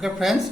okay friends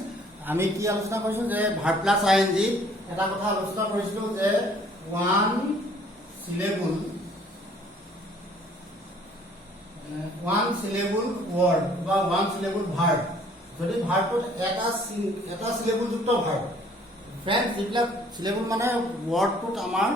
আমি কি আলোচনা কৰিছো যে ভাৰ্ব প্লাস আইএনজি এটা কথা আলোচনা কৰিছিলো যে ওয়ান সিলেবল ওয়াৰ্ড বা ওয়ান সিলেবল ভাৰ্ব যদি ভাৰ্বটোত এটা সিলেবল যুক্ত ভাৰ্ব ফ্ৰেন্ডস যেবিলাক সিলেবল মানে ওয়াৰ্ডটোত আমাৰ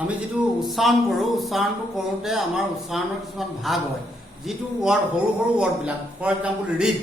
আমি যেটো উচ্চাৰণ কৰো উচ্চাৰণটো কৰোতে আমাৰ উচ্চাৰণৰ কিছুমান ভাগ হয় যেটো ওয়াৰ্ড সৰু সৰু ওয়াৰ্ড বিলাক for example read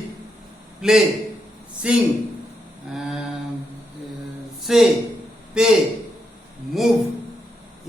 play sing say pay move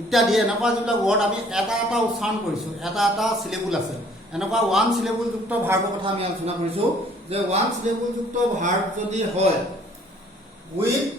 ইত্যাদি এনেকুৱা যিবিলাক ওয়াৰ্ড আমি এটা এটা উচ্চাৰণ কৰিছো এটা এটা সিলেবল আছে এনেকুৱা ওয়ান সিলেবল যুক্ত ভাৰ্বৰ কথা আমি আলোচনা কৰিছো যে ওয়ান সিলেবল যুক্ত ভাৰ্ব যদি হয় উইথ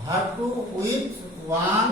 ভাৰ্বটো with one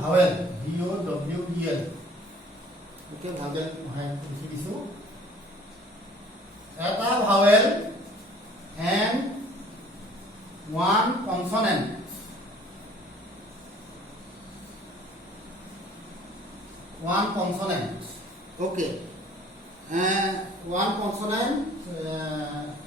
vowel V O W E L okay vowel হয় লিখি দিছো এটা vowel and one consonant okay one consonant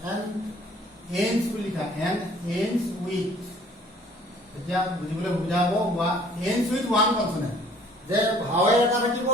and ends with এতিয়া বুজিবলৈ সুবিধা হ'ব ends with one consonant যে ভাৱে এটা থাকিব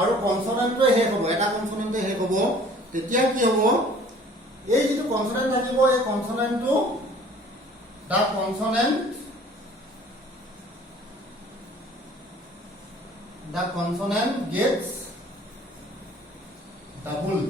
আৰু কনসোনেন্টটো শেষ হ'ব এটা কনসোনেন্টে শেষ হ'ব তেতিয়া কি হ'ব এই যেটো কনসোনেন্ট থাকিব এই কনসোনেন্টটো the consonant gets double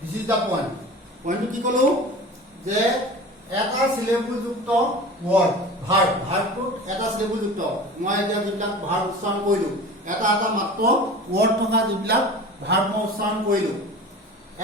this is the point কি কলো যে এটা সিলেবল যুক্ত ওয়ার্ড ভার্বটোত এটা সিলেবল যুক্ত মই এতিয়া যিবিলাক ভাৰ্ব উচ্চাৰণ কৰিলো এটা এটা মাত্ৰ ওয়াৰ্ড থকা যিবিলাক ভাৰ্ব মই উচ্চাৰণ কৰিলো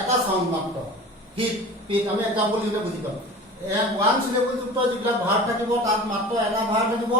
এটা সাউন্ড মাত্ৰ হিট পিট আমি এক্সাম্পল দিলে বুজি পাম ওয়ান সিলেবল যুক্ত যিবিলাক ভাৰ্ব থাকিব তাত মাত্ৰ এটা ভাৰ্ব থাকিব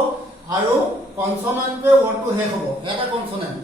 আৰু কনসোনেন্টে ওয়াৰ্ডটো শেষ হ'ব এটা কনসোনেন্ট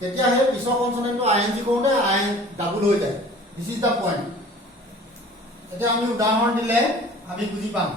তেতিয়া হে পিছৰ কনসোনেন্টটো আইএনজি কৰোতে আই ডাবল হৈ যায় দিস ইজ দা পইণ্ট এতিয়া আমি উদাহৰণ দিলে আমি বুজি পাম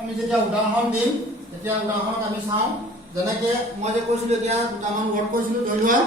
আমি যেতিয়া উদাহৰণ দিম তেতিয়া উদাহৰণত আমি চাওঁ যেনেকে মই যে কৈছিলো এতিয়া দুটামান ওয়াৰ্ড কৈছিলো ধৰি লোৱা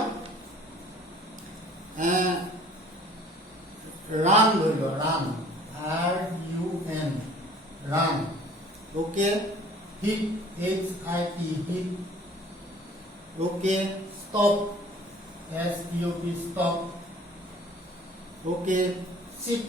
run ধৰি লোৱা run RUN run okay hit HIT hit okay stop STOP stop okay sit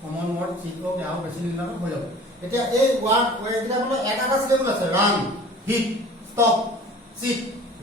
common word sit okay আৰু বেছি নিলানো হৈ যাব এতিয়া এই ওয়ার্ড এটা মানে এটা সিলেবল আছে run hit stop sit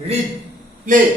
read play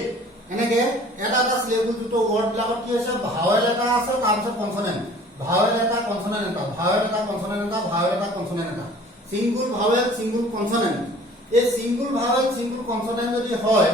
এনেকে এটা এটা সিলেবল যুক্ত ওয়ার্ড বিলাকত কি আছে ভাৱেল এটা আছে তাৰপিছত কনসোনেন্ট ভাৱেল এটা কনসোনেন্ট এটা ভাৱেল এটা কনসোনেন্ট এটা ভাৱেল এটা কনসোনেন্ট এটা সিঙ্গল ভাৱেল সিঙ্গল কনসোনেন্ট এই সিঙ্গল ভাৱেল সিঙ্গল কনসোনেন্ট যদি হয়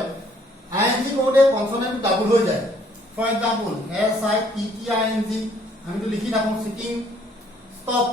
আইএনজি কোডে কনসোনেন্ট ডাবল হৈ যায় ফৰ এক্সাম্পল SITTING আমি তো লিখি থাকো sitting stop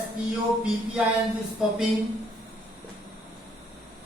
STOPPING stopping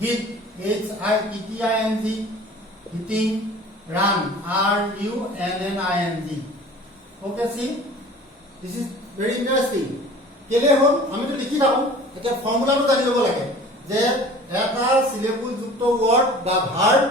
hit HITTING hitting run RUNNING okay see this is very interesting কেলে হল আমি তো লিখি থাকো এটা ফর্মুলাটো জানি লব লাগে যে এটা সিলেবল যুক্ত ওয়ার্ড বা verb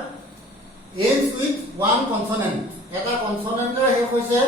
ends with one consonant এটা কনসোনেন্টৰ শেষ হৈছে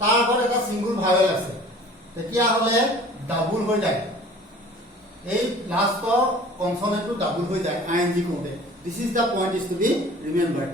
তাৰ আগত এটা সিঙ্গল ভাৱেল আছে তেতিয়া হলে ডাবল হৈ যায় এই লাস্ট কনসোনেন্টটো ডাবল হৈ যায় আইএনজি কোডে this is the point is to be remembered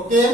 okay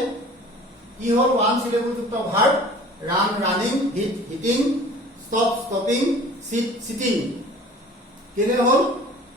কি হল ওয়ান সিলেবল যুক্ত verb run running hit hitting stop stopping sit sitting কেলে হল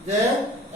যে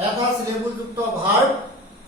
এটা সিলেবল যুক্ত ভার্ব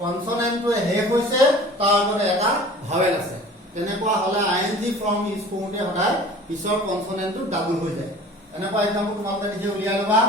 কনসোনেন্টটো শেষ হৈছে তাৰ আগতে এটা ভাৱেল আছে তেনেকুৱা হলে আইএনজি ফৰ্ম ইউজ কৰোতে সদায় পিছৰ কনসোনেন্টটো ডাবল হৈ যায় এনেকুৱা এক্সাম্পল তোমালোকে নিজে উলিয়াই লবা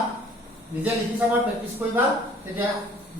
নিজে লিখি চাবা প্ৰেক্টিস কৰিবা তেতিয়া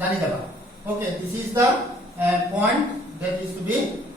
জানি যাবা okay this is the point that is to be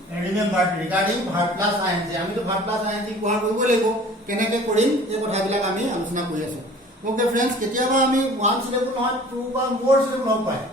remembered regarding verb plus ing আমি তো verb plus ing ব্যৱহাৰ কৰিব লাগিব কেনেকৈ কৰিম এই কথাবিলাক আমি আলোচনা কৰি আছো okay friends কেতিয়াবা আমি ওয়ান সিলেবল নহয় টু বা মোৰ সিলেবল হ'ব পাৰে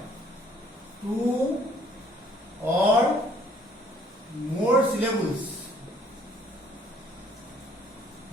টু or more syllables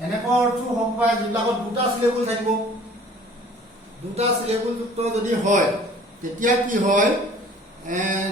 এনেকুৱা অৰ্থ হ'ব পাৰে যিবিলাকত দুটা সিলেবল থাকিব দুটা সিলেবল যুক্ত যদি হয় তেতিয়া কি হয়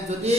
যদি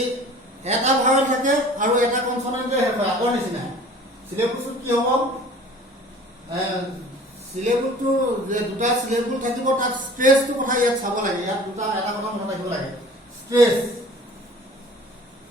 এটা ভাৱেল থাকে আৰু এটা কনসোনেন্টে শেষ হয় আগৰ নিচিনা সিলেবুলটোত কি হ'ব সিলেবুলটো যে দুটা সিলেবুল থাকিব তাত স্ট্ৰেছটো কথা ইয়াত চাব লাগে ইয়াত দুটা এটা কথা মনত ৰাখিব লাগে স্ট্ৰেছ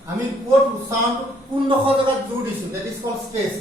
আমি কোট উচ্চাৰণটো কোন ডখৰ জেগাত জোৰ দিছো that is called stress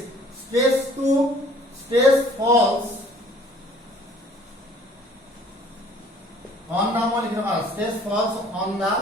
stress falls on the stress falls on the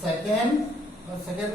second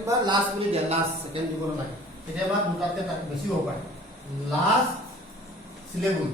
বা last বুলি দিয়া last second দিব নালাগে কেতিয়াবা দুটাতে বেছি হ'ব পাৰে last syllable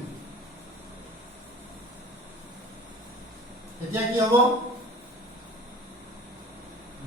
এতিয়া কি হ'ব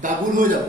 ডাবল হৈ যাব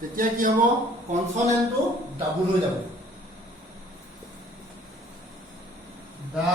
তেতিয়া কি হ'ব কনসনেন্টটো ডাবল হৈ যাব the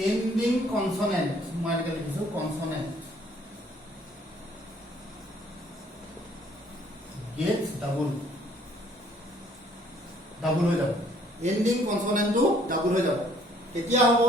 ending consonant মই এনেকৈ লিখিছো consonant gets double হৈ যাব ending consonant টো ডাবল হৈ যাব কেতিয়া হ'ব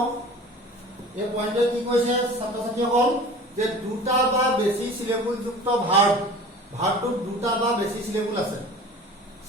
এই পইণ্টে কি কৈছে ছাত্ৰ ছাত্ৰীসকল যে দুটা বা বেছি সিলেবুল যুক্ত ভাৰ্বটোত দুটা বা বেছি সিলেবুল আছে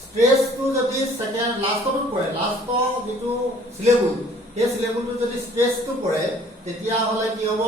স্ট্ৰেছটো যদি সেকেন্ড লাষ্টত পৰে লাষ্টৰ যেটো সিলেবুল এই সিলেবুলটো যদি স্ট্ৰেছটো পৰে তেতিয়া হলে কি হ'ব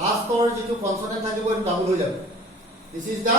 লাষ্টৰ যেটো কনসনেন্ট থাকিব এটো ডাবল হৈ যাব দিস ইজ দা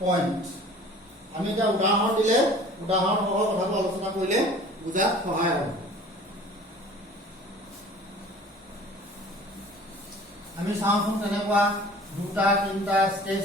পইণ্ট আমি এটা উদাহৰণ দিলে উদাহৰণ সহ কথাটো আলোচনা কৰিলে বুজাত সহায় হ'ব আমি চাওঁচোন তেনেকুৱা দুটা তিনটা স্টেজ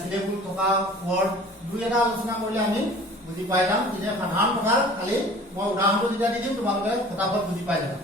সিলেবুল থকা ওয়াৰ্ড দুই এটা আলোচনা কৰিলে আমি বুজি পাই যাম যে সাধাৰণ কথা খালি মই উদাহৰণটো যেতিয়া দি দিম তোমালোকে ফটাফট বুজি পাই যাবা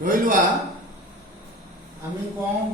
ধৰি লোৱা আমি কম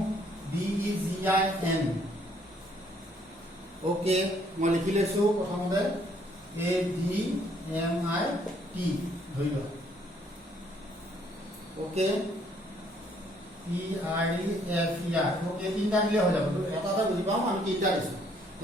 BEGIN ওকে মই লিখি লৈছো প্ৰথমতে ADMIT ধৰি লোৱা ওকে PREFER ওকে তিনটা দিলে হৈ যাব এটা এটা বুজি পাম আমি তিনটা দিছো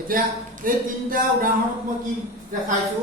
এতিয়া এই তিনটা উদাহৰণত মই কি দেখাইছো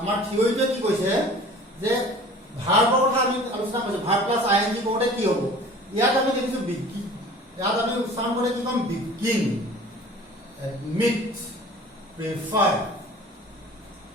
আমাৰ থিওৰিতে কি কৈছে যে ভাৰ্বৰ কথা আমি আলোচনা কৰিছো ভাৰ্ব প্লাস আইএনজি কৰোতে কি হ'ব ইয়াত আমি দেখিছো বিগিন ইয়াত আমি উচ্চাৰণ কৰিলে কি কম বিগিন এডমিট প্ৰিফাৰ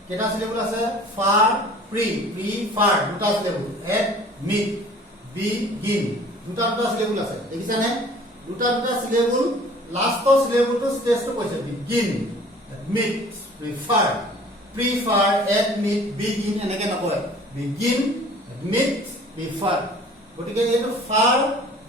কেটা সিলেবুল আছে ফাৰ প্ৰিফাৰ দুটা সিলেবুল এডমিট বিগিন দুটা সিলেবুল আছে দেখিছানে দুটা সিলেবুল লাষ্টৰ সিলেবুলটো স্টেজটো কৈছে begin admit prefer admit begin এনেকে নকয় বিগিন এডমিট প্ৰিফাৰ গতিকে এইটো ফাৰ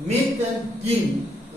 মিট এণ্ড গিন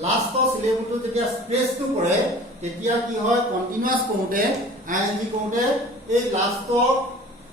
লাষ্টৰ সিলেবুলটো যেতিয়া স্ট্ৰেছটো পৰে তেতিয়া কি হয় কন্টিনিউয়াস কৰোতে আইএনজি কৰোতে এই লাষ্টৰ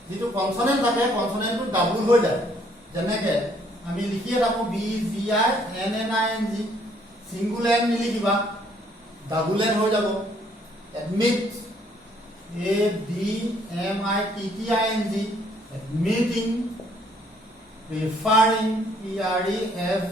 যেটো কনসনেন্ট থাকে কনসনেন্টটো ডাবল হৈ যায় যেনেকে আমি লিখিয়ে থাকো BGINNING single N নিলিখিবা double N হৈ যাব এডমিট ADMITTING এডমিটিং প্ৰিফাৰিং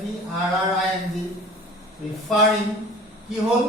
PREFERRING প্ৰিফাৰিং কি হল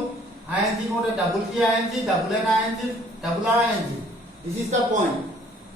ING কোতে double T ING double N ING double R ING this is the point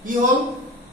কি হল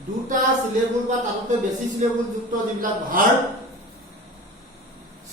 দুটা সিলেবুল বা তাতকৈ বেছি সিলেবুল যুক্ত যিবিলাক ভাৰ্ব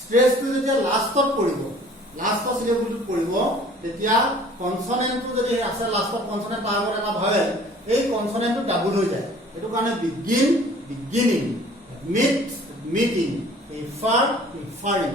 স্ট্ৰেছটো যেতিয়া লাষ্টত পৰিব লাষ্টৰ সিলেবুলটো পৰিব তেতিয়া কনসনেন্টটো যদি আছে লাষ্টৰ কনসনেন্ট তাৰ আগত এটা ভয়েল এই কনসনেন্টটো ডাবল হৈ যায় এটো কাৰণে begin beginning meet meeting prefer preferring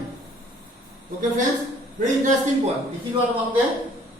okay friends very interesting point লিখি লোৱা তোমালোকে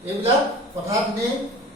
এইবিলাক কথা তুমি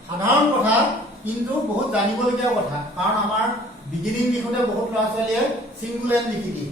সাধাৰণ কথা কিন্তু বহুত জানিবলগীয়া কথা কাৰণ আমাৰ বিগিনিং লিখোতে বহুত ল'ৰা ছোৱালীয়ে সিঙ্গুল এন লিখি দিয়ে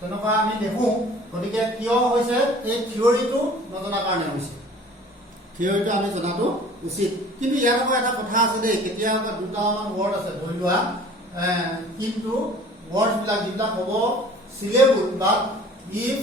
তেনেকুৱা আমি দেখো গতিকে কিয় হৈছে এই থিওৰিটো নজনা কাৰণে হৈছে থিওৰিটো আমি জনাটো উচিত কিন্তু ইয়াৰ আকৌ এটা কথা আছে দেই কেতিয়াবা দুটামান ওয়াৰ্ড আছে ধৰি লোৱা কিন্তু ওয়াৰ্ডছ বিলাক যেটা হ'ব syllable but if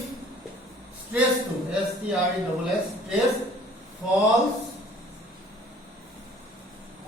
stress to STRESS stress falls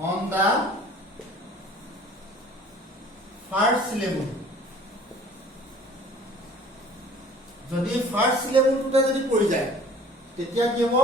on the first syllable যদি ফার্স্ট সিলেবুলটোতে যদি পৰি যায় তেতিয়া কি হ'ব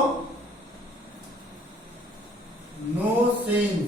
নো চেঞ্জ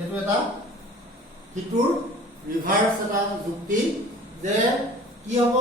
এটো এটা কিটোৰ ৰিভাৰ্স এটা যুক্তি যে কি হ'ব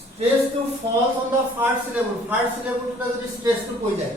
stress to falls on the first syllable যদি stress to পৰি যায়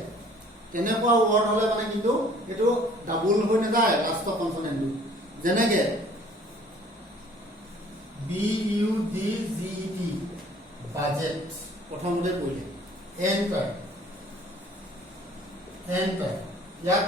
তেনেকুৱা ৱৰ্ড হলে মানে কিন্তু এটো ডাবল হৈ নাযায় লাষ্টৰ কনসোনেন্টটো যেনেকে বি ইউ ডি জি ই টি বাজেট প্ৰথমতে পঢ়িলে এন্টাৰ এন্টাৰ ইয়াত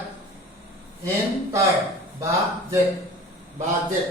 এন্টাৰ বাজেট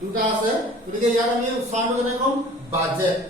দুটা আছে গতিকে ইয়াত আমি উচ্চাৰণটো কেনে কম বাজেট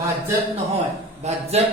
বাজেট নহয় budget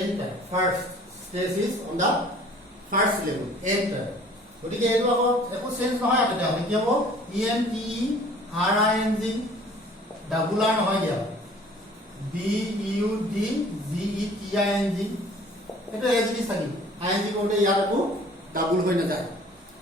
enter first stress is on the first syllable enter গতিকে এইটো আকৌ একো চেঞ্জ নহয় এটা আমি কি হ'ব e n t e r i n g double R নহয় দিয়া b u d g e t i n g এটা এজি থাকি i n g কোতে ইয়াৰ আকৌ ডাবল হৈ নাযায়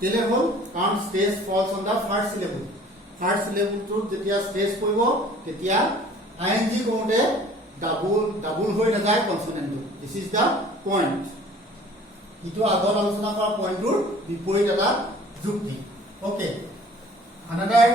তেলে হ'ল কাৰণ stress falls on the first syllable টো যেতিয়া স্ট্ৰেছ পৰিব তেতিয়া i n g কোতে ডাবল হৈ নাযায় কনসোনেন্টটো দিস ইজ দা পয়েন্ট ইটো আগৰ আলোচনা কৰা পয়েন্টৰ বিপৰীত এটা যুক্তি ওকে আনাদাৰ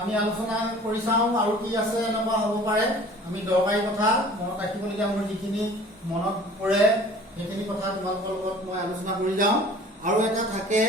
আমি আলোচনা কৰি চাও আৰু কি আছে এনেকুৱা হ'ব পাৰে আমি দৰকাৰী কথা মনত ৰাখিবলগীয়া মোৰ যিখিনি মনত পৰে সেইখিনি কথা তোমালোকৰ লগত মই আলোচনা কৰি যাওঁ আৰু এটা থাকে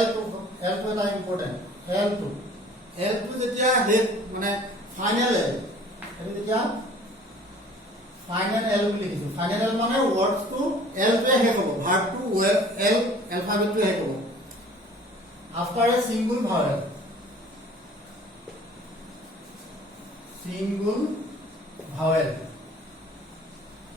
L টো এটা ইম্পৰ্টেন্ট L টো যেতিয়া হেড মানে ফাইনাল L এটো যেতিয়া ফাইনাল L বুলি লিখিছো ফাইনাল L মানে ওয়ার্ডস টু L তে হে হ'ব ভার্ব টু L অ্যালফাবেট টু হে হ'ব after a single vowel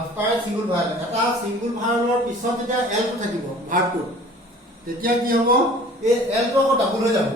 after a single vowel এটা single vowelৰ পিছত যেতিয়া l টো থাকিব ভাৰ্ব টো তেতিয়া কি হ'ব এই l টো আকৌ ডাবল হৈ যাব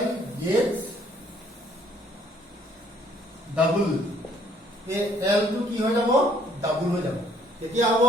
l gets ডাবল এই l টো কি হৈ যাব ডাবল হৈ যাব তেতিয়া হ'ব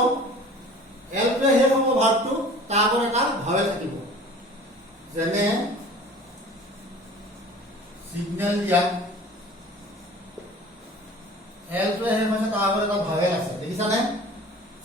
l টো হে হ'ব ভাৰ্ব টো তাৰ আগত এটা ভাৱেল থাকিব যেনে সিগন্যাল ইয়াত L টো হে মানে তাৰ আগত এটা ভাৱেল আছে দেখিছা নে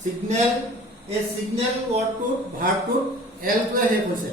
সিগন্যাল এই সিগন্যাল ওয়ার্ড টো ভার্ব টো L টো হে কৈছে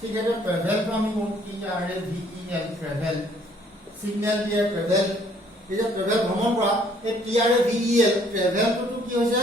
ঠিক আছে ট্রাভেল টো আমি কোন কি R A V E L travel signal দিয়ে ট্রাভেল এই যে ট্রাভেল ভ্রমণ কৰা এই T R A V E L travel টো কি হৈছে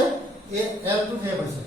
এই L টো হে কৈছে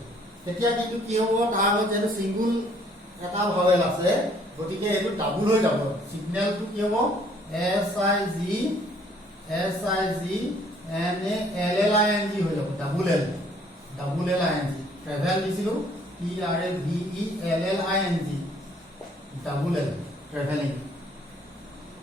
তেতিয়া কিন্তু কি হ'ব তাৰ আগত যেন সিঙ্গল এটা ভাৱেল আছে গতিকে এটো ডাবল হৈ যাব সিগন্যাল টো কি হ'ব S I G N A L L I N G হৈ যাব double L I N G travel দিছিলো T R A V E L L I N G double L traveling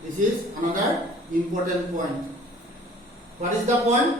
this is another important point what is the point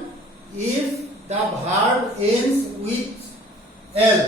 if the verb ends with L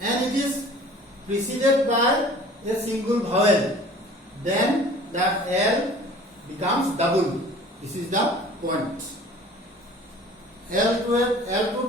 and it is preceded by a single vowel then that L becomes double this is the point L to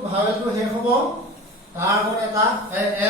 vowel to he hobo tar agor eta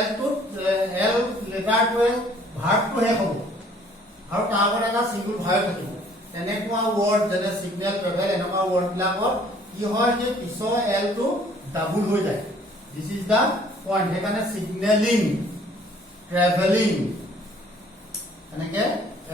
L to L letter to verb to he hobo aru tar agor eta single vowel thakibo tenekwa word jene signal travel enokwa word bilakor ki hoy je piso L to double hoi jay this is the point hekane signaling traveling eneke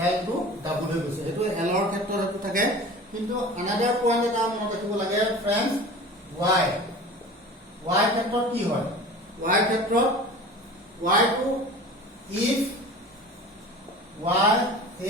L to double হৈ গৈছে এটো L ৰ ক্ষেত্ৰত এটো থাকে কিন্তু another point এটা মনত ৰাখিব লাগে फ्रेंड्स y ক্ষেত্ৰত কি হয় y ক্ষেত্ৰত y to if y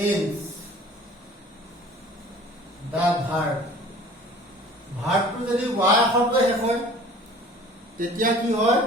ends the verb to যদি y আখৰটো শেষ হয় তেতিয়া কি হয়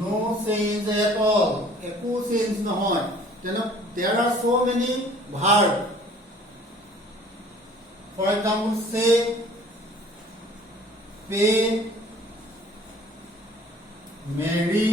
no change at all একো চেঞ্জ নহয় there are so many verbs for example say pay marry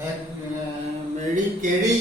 and carry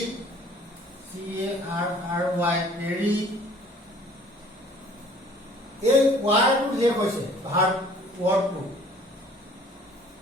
C-A-R-R-Y carry এই y টো যে হৈছে verb word টো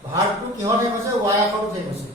ভাৰ্ব টো কিহৰ হে কৈছে y আখৰটো হে কৈছে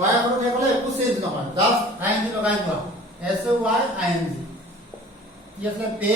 y আখৰটো হে ক'লে একো চেঞ্জ নহয় জাস্ট ing লগাই দিয়া s y i n g কি আছে pay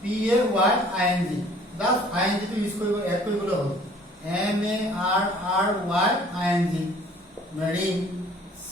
p a y i n g just ing টো ইউজ কৰিব এড কৰিবলৈ হ'ল m a r r y i n g marrying c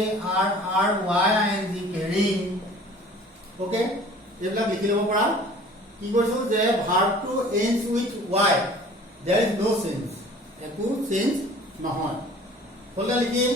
a r r y i n g carrying okay এইবিলাক লিখি ল'ব পৰা কি কৈছো যে ভাৰ্বটো ends with y there is no change একো চেঞ্জ নহয় হলে লিখি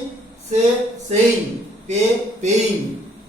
say saying pay paying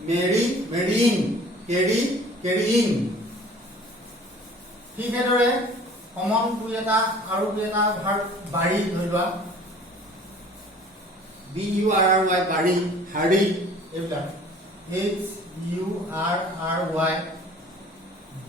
marry marrying carry carrying ঠিক এদৰে কমন দুই এটা আৰু দুই এটা ভাৰ্ব বাঢ়ি ধৰি লোৱা b u r r y বাঢ়ি হাৰি এইবিলাক h u r r y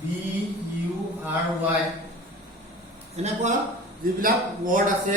b u r y এনেকুৱা যিবিলাক ৱৰ্ড আছে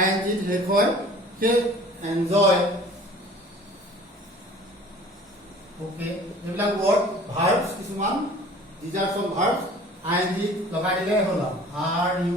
ing শেষ হয় সে enjoy ওকে এইবিলাক ৱৰ্ড ভাৰ্বস কিছুমান these are some verbs ing লগাই দিলে হ'ল r u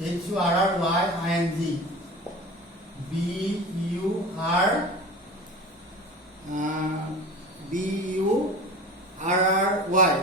h u r r y ing b u r r y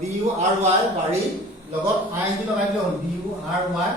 b u r y বাঢ়ি লগত ing লগাই দিলে হ'ল b u r y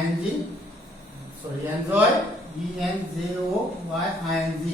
ing sorry enjoy e n j o y i n g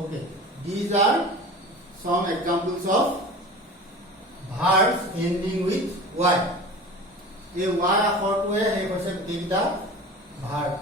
okay these are some examples of verbs ending with y এই y আখৰটোৱে হে কৈছে গোটেইটা verb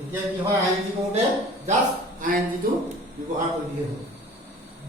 এতিয়া কি হয় ing কৰোতে just ing টো ব্যৱহাৰ কৰি দিলে হ'ল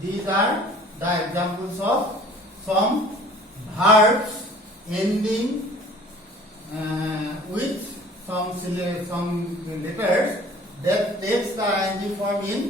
these are the examples of some verbs ending with some letters that takes the ing form in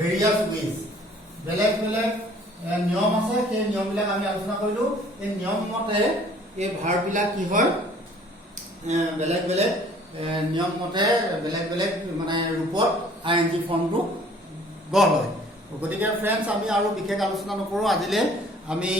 various ways বেলেগ বেলেগ নিয়ম আছে সেই নিয়ম বিলাক আমি আলোচনা কৰিলো এই নিয়ম মতে এই ভাৰ্ব বিলাক কি হয় বেলেগ বেলেগ নিয়ম মতে বেলেগ বেলেগ মানে ৰূপত ing ফৰ্মটো গঢ় লয় গতিকে ফ্ৰেণ্ডছ আমি আৰু বিশেষ আলোচনা নকৰো আজিলে আমি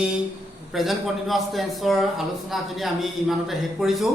প্ৰেজেন্ট কন্টিনিউয়াস টেন্সৰ আলোচনাখিনি আমি ইমানতে শেষ কৰিছো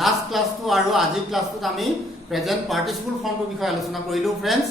লাষ্ট ক্লাছটো আৰু আজি ক্লাছটোত আমি প্ৰেজেন্ট পাৰ্টিসিপল ফৰ্মটোৰ বিষয়ে আলোচনা কৰিলো friends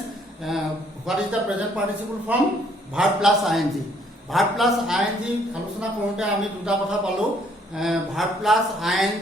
what is the present participle form verb plus ing verb plus ing আলোচনা কৰোতে আমি দুটা কথা পালো verb plus ing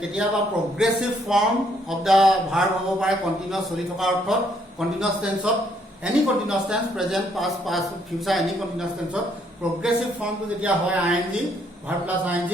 কেতিয়াবা progressive form of the verb হ'ব পাৰে continuous চলি থকা অৰ্থত continuous tense of any continuous tense present past future any continuous tense of progressive form টো যেতিয়া হয় ing verb plus ing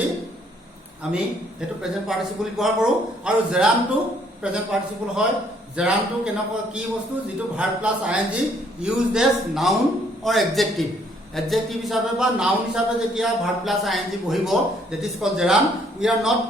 আমি এটো প্ৰেজেন্ট পাৰ্টিসিপল ব্যৱহাৰ কৰো আৰু gerund টো প্ৰেজেন্ট পাৰ্টিসিপল হয় gerund টো কেনেকুৱা কি বস্তু যেটো verb plus ing used as noun or adjective adjective হিচাপে বা noun হিচাপে যেতিয়া verb plus ing বহিব that is called gerund we are not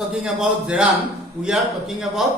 talking about gerund we are talking about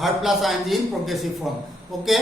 verb plus ing in progressive form okay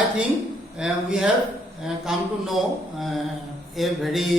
I think we have come to know a very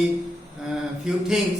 few things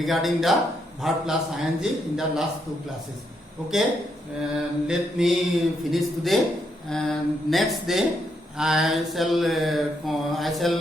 regarding the verb plus ing in the last two classes okay let me finish today and next day I shall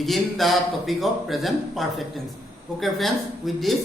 begin the topic of present perfect tense okay friends with this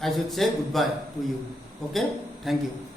I should say goodbye to you okay thank you